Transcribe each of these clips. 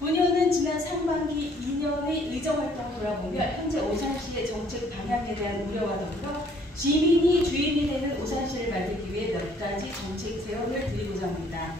본의원은 지난 상반기 2년의 의정활동을 돌아보며 현재 오산시의 정책 방향에 대한 우려와 더불어 시민이 주인이 되는 오산시를 만들기 위해 몇 가지 정책 제언을 드리고자 합니다.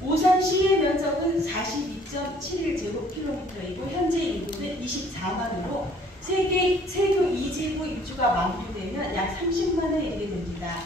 오산시의 면적은 42.71제곱킬로미터이고 현재 인구는 24만으로 세교 2지구 입주가 마무리되면 약 30만에 이르게 됩니다.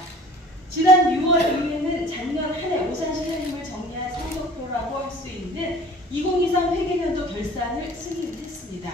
지난 6월 의회는 작년 한 해 오산시 살림을 정리한 성적표라고 할 수 있는 2023 회계년도 결산을 승인했습니다.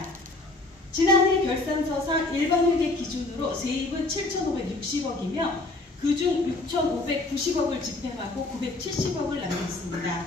지난해 결산서상 일반회계 기준으로 세입은 7,560억이며 그중 6,590억을 집행하고 970억을 남겼습니다.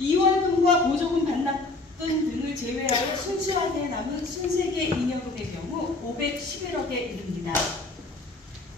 2월금과 보조금 반납금 등을 제외하고 순수하게 남은 순세계 잉여금의 경우 511억에 이릅니다.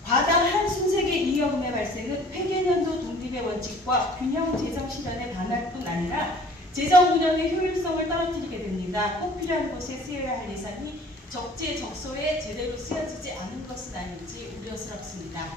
과다한 순세계 잉여금의 발생은 회계년도 독립의 원칙과 균형 재정 실현에 반할 뿐 아니라 재정 운영의 효율성을 떨어뜨리게 됩니다. 꼭 필요한 곳에 쓰여야 할 예산이 적재적소에 제대로 쓰여지지 않은 것은 아닌지 우려스럽습니다.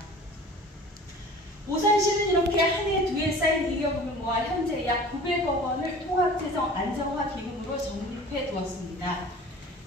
오산시는 이렇게 한 해 두 해 쌓인 잉여금을 모아 현재 약 900억 원을 통합재정 안정화 기금으로 적립해 두었습니다.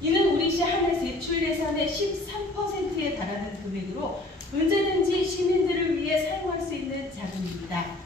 이는 우리 시 한 해 세출 예산의 13%에 달하는 금액으로 언제든지 시민들을 위해 사용할 수 있는 자금입니다.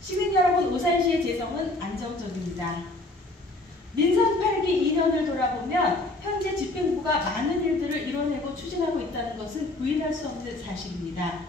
시민 여러분, 오산시의 재정은 안정적입니다. 민선 8기 2년을 돌아보면 현재 집행부가 많은 일들을 이뤄내고 추진하고 있다는 것은 부인할 수 없는 사실입니다.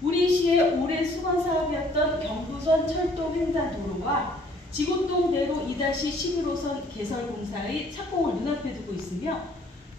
우리 시의 올해 수건 사업이었던 경부선 철도 횡단도로와 지곡동대로 2-11호선 개설공사의 착공을 눈앞에 두고 있으며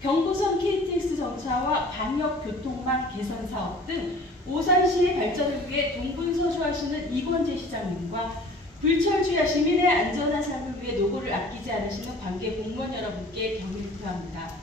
경부선 KTX 정차와 방역교통망 개선 사업 등 오산시의 발전을 위해 동분서주하시는 이권재 시장님과 불철주야 시민의 안전한 삶을 위해 노고를 아끼지 않으시는 관계 공무원 여러분께 경의를 표합니다.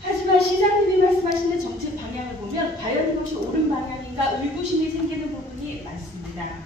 하지만 시장님이 말씀하시는 정책 방향을 보면 과연 이것이 옳은 방향인가 의구심이 생기는 부분이 많습니다.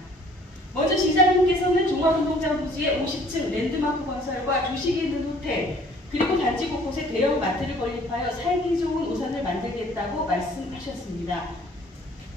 먼저 시장님께서는 종합운동장 부지에 50층 랜드마크 건설과 조식이 있는 호텔, 그리고 단지 곳곳에 대형 마트를 건립하여 살기 좋은 오산을 만들겠다고 말씀하셨습니다.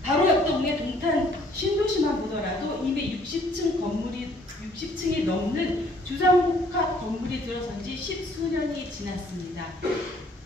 바로 옆 동네 동탄 신도시만 보더라도 이미 60층이 넘는 주상복합 건물이 들어선 지 10수년이 지났습니다.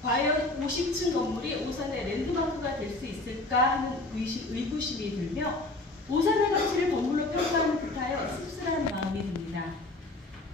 과연 50층 건물이 오산의 랜드마크가 될 수 있을까 하는 의구심이 들며 오산의 가치를 건물로 평가하는 듯하여 씁쓸한 마음이 듭니다.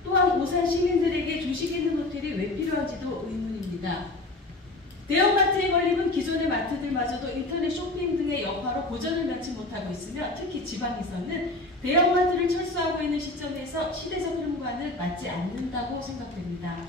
또한 오산 시민들에게 조식 있는 호텔이 왜 필요한지도 의문입니다. 대형마트의 건립은 기존의 마트들마저도 인터넷 쇼핑 등의 여파로 고전을 면치 못하고 있으며 특히 지방에서는 대형마트를 철수하고 있는 시점에서 시대적 흐름과는 맞지 않는다고 생각됩니다.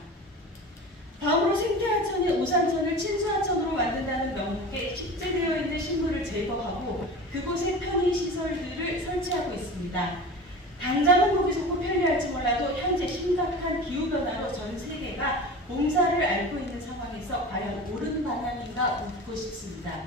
다음으로 생태하천인 오산천을 친수하천으로 만든다는 명목에 식재되어 있는 식물을 제거하고 그곳에 편의시설들을 설치하고 있습니다. 당장은 보기 좋고 편리할지 몰라도 현재 심각한 기후변화로 전 세계가 몸살을 앓고 있는 상황에서 과연 옳은 방향인가 묻고 싶습니다.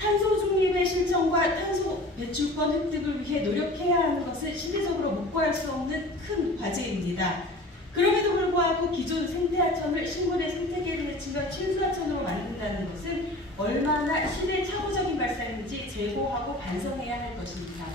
탄소 중립의 실천과 탄소 배출권 획득을 위해 노력해야 하는 것은 시대적으로 묵과할 수 없는 큰 과제입니다. 그럼에도 불구하고 기존 생태하천을 식물의 생태계를 해치며 친수하천으로 만든다는 것은 얼마나 시대착오적인 발상인지 재고하고 반성해야 할 것입니다.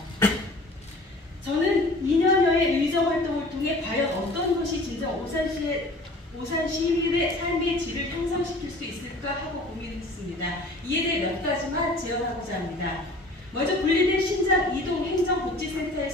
저는 2년여의 의정활동을 통해 과연 어떤 것이 진정 오산 시민의 삶의 질을 향상시킬 수 있을까 하고 고민했습니다. 이에 대해 몇 가지만 제언하고자 합니다. 먼저 분리된 신장 이동 행정복지센터의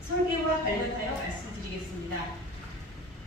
설계와 관련하여 말씀드리겠습니다.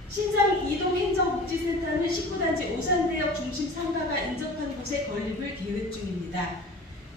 신장 이동 행정복지센터는 19단지 오산대역 중심 상가가 인접한 곳에 건립을 계획 중입니다.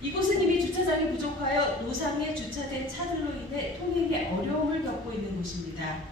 이곳은 이미 주차장이 부족하여 노상에 주차된 차들로 인해 통행에 어려움을 겪고 있는 곳입니다.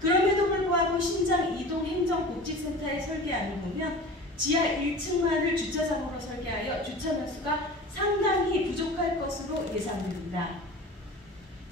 그럼에도 불구하고 신장 이동 행정복지센터의 설계안을 보면 지하 1층만을 주차장으로 설계하여 주차 면수가 상당히 부족할 것으로 예상됩니다.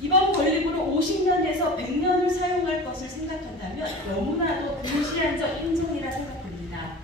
이번 건립으로 50년에서 100년을 사용할 것을 생각한다면 너무나도 불시한적 행정이라 생각됩니다.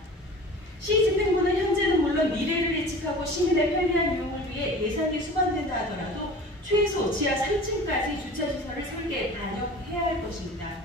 시 집행부는 현재는 물론 미래를 예측하고 시민의 편리한 이용을 위해 예산이 수반된다 하더라도 최소 지하 3층까지 주차시설을 설계, 반영해야 할 것입니다.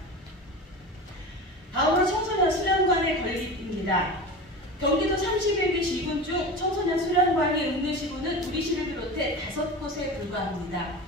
다음으로 청소년 수련관의 건립입니다. 경기도 31개 시군 중 청소년 수련관의 응대시군은 우리 시를 비롯해 5곳에 불과합니다.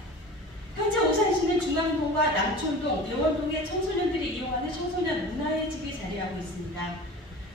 현재 오산시는 중앙동과 남촌동, 대원동의 청소년들이 이용하는 청소년 문화의 집이 자리하고 있습니다.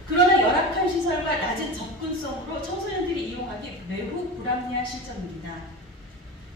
그러나 열악한 시설과 낮은 접근성으로 청소년들이 이용하기 매우 불합리한 실정입니다.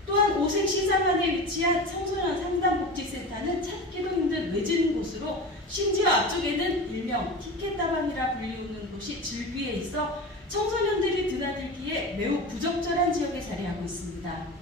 또한 오색 시장 안에 위치한 청소년 상담복지센터는 찾기도 힘든 외진 곳으로 심지어 앞쪽에는 일명 티켓다방이라 불리우는 곳이 질비해 있어 청소년들이 드나들기에 매우 부적절한 지역에 자리하고 있습니다.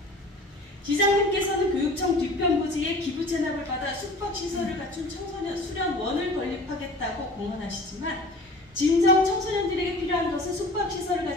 시장님께서는 교육청 뒤편 부지에 기부 체납을 받아 숙박시설을 갖춘 청소년 수련원을 건립하겠다고 공언하시지만 진정 청소년들에게 필요한 것은 숙박시설을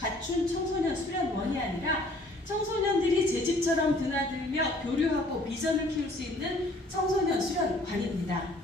갖춘 청소년 수련원이 아니라 청소년들이 제 집처럼 드나들며 교류하고 비전을 키울 수 있는 청소년 수련관입니다.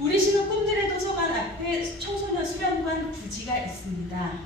우리 시는 꿈들의 도서관 앞에 청소년 수련관 부지가 있습니다.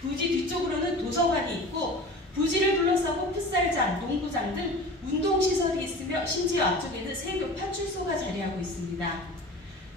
부지 뒤쪽으로는 도서관이 있고 부지를 둘러싸고 풋살장, 농구장 등 운동시설이 있으며 심지어 앞쪽에는 세교 파출소가 자리하고 있습니다.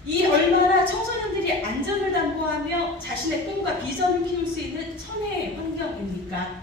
이 얼마나 청소년들이 안전을 담보하며 자신의 꿈과 비전을 키울 수 있는 천혜의 환경입니까?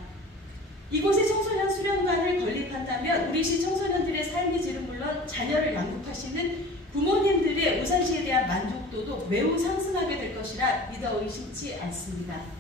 이곳에 청소년 수련관을 건립한다면 우리 시 청소년들의 삶의 질은 물론 자녀를 양육하시는 부모님들의 오산시에 대한 만족도도 매우 상승하게 될 것이라 믿어 의심치 않습니다.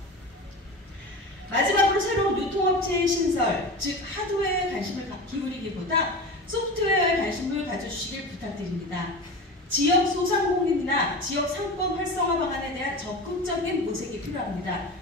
마지막으로 새로운 유통업체의 신설, 즉 하드웨어에 관심을 기울이기보다 소프트웨어에 관심을 가져주시길 부탁드립니다. 지역 소상공인이나 지역 상권 활성화 방안에 대한 적극적인 모색이 필요합니다.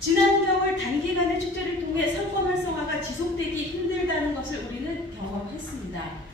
지난 겨울 단기간의 축제를 통해 상권 활성화가 지속되기 힘들다는 것을 우리는 경험했습니다.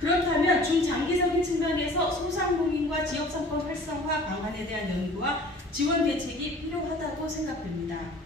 그렇다면 중장기적인 측면에서 소상공인과 지역상권 활성화 방안에 대한 연구와 지원 대책이 필요하다고 생각됩니다.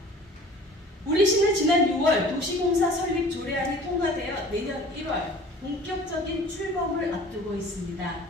우리 시는 지난 6월 도시공사 설립 조례안이 통과되어 내년 1월 본격적인 출범을 앞두고 있습니다.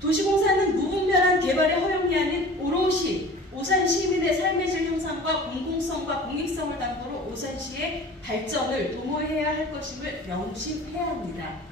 도시공사는 무분별한 개발의 허용이 아닌 오롯이 오산 시민의 삶의 질 향상과 공공성과 공익성을 담보로 오산시의 발전을 도모해야 할 것임을 명심해야 합니다.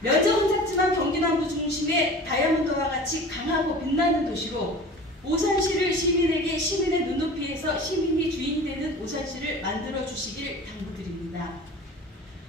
면적은 작지만 경기 남부 중심의 다이아몬드와 같이 강하고 빛나는 도시로 오산시를 시민에게 시민의 눈높이에서 시민이 주인이 되는 오산시를 만들어 주시길 당부드립니다.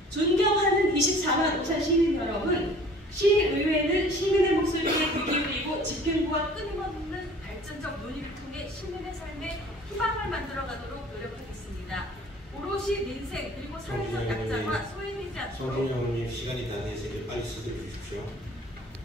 존경하는 24만 오산 시민 여러분, 시의회는 시민의 목소리에 귀 기울이고 집행부와 끊임없는 발전적 논의를 통해 시민의 삶에 희망을 만들어가도록 노력하겠습니다. 오롯이 민생 그리고 사회적 약자와 소외되지 않도록 송진영님 시간이 다 돼서 빨리 서두르 주십시오.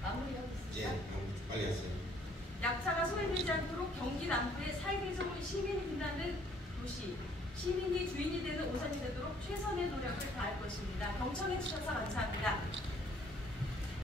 마무리하겠습니다. 네, 빨리 하세요. 약자가 소외되지 않도록 경기 남부의 살기 좋은 시민이 빛나는 도시, 시민이 주인이 되는 오산이 되도록 최선의 노력을 다할 것입니다. 경청해 주셔서 감사합니다.